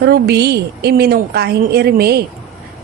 Ruby, iminungkahing i-remake.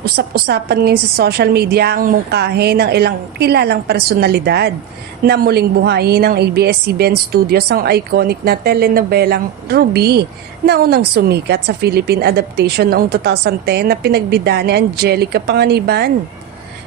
Usap-usapan ngayon sa social media ang mungkahe ng ilang kilalang personalidad na muling buhayin ng ABS-CBN Studios ang iconic na telenobelang Ruby na unang sumikat sa Philippine adaptation noong 2010 na pinagbida ni Angelica Panganiban.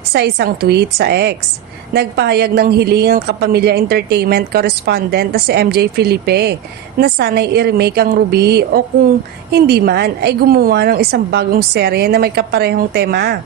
Sa isang tweet sa X, nagpahayag ng hiling ang Kapamilya Entertainment correspondent na si MJ Felipe na sana'y i-remake ang Ruby o kung hindi man ay gumawa ng isang bagong serye na may kaparehong tema.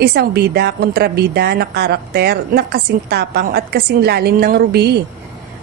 Isang bida kontra bida na karakter na kasing tapang at kasing lalim ng Ruby.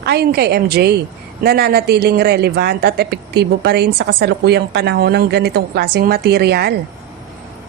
Ayon kay MJ, nananatiling relevant at epektibo pa rin sa kasalukuyang panahon ng ganitong klaseng material.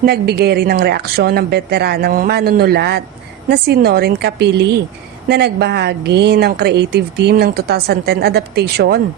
Nagbigay rin ng reaksyon ng veteranang manunulat na si Norin Capili na nagbahagi ng creative team ng 2010 adaptation.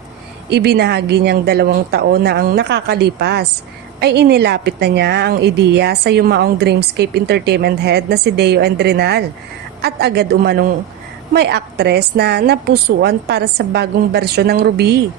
Ibinahagi niyang 2 taon na ang nakakalipas ay inilapit na niya ang ideya sa yumaong Dreamscape Entertainment head na si Deo Endrenal at agad umanong may actress na napusuan para sa bagong bersyon ng Ruby.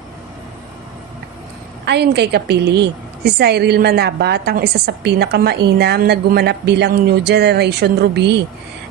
Ayon kay Capili, si Cyril Manabat ang isa sa pinakamainam na gumanap bilang New Generation Ruby,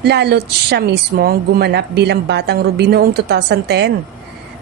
lalo't siya mismo ang gumanap bilang Batang Ruby noong 2010.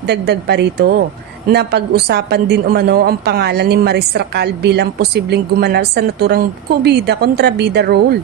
Dagdag pa rito, napag-usapan din umano ang pangalan ni Maris Racal bilang posibleng gumanap sa naturang kubida kontra bida role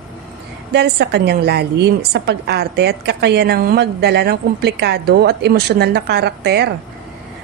dahil sa kanyang lalim sa pag-arte at kakayanang magdala ng komplikado at emosyonal na karakter.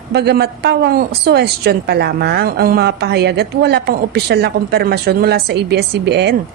Bagamat pawang suwestyon pa lamang ang mga pahayag at wala pang opisyal na kumpirmasyon mula sa ABS-CBN,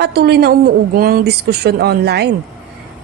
patuloy na umuugong ang diskusyon online.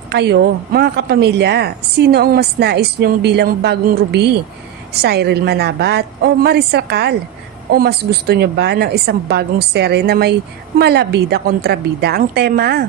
Kayo, mga kapamilya, sino ang mas nais nyong bilang bagong Ruby? Cyril Manabat o Maris Racal? O mas gusto nyo ba ng isang bagong serye na may malabida kontra bida ang tema?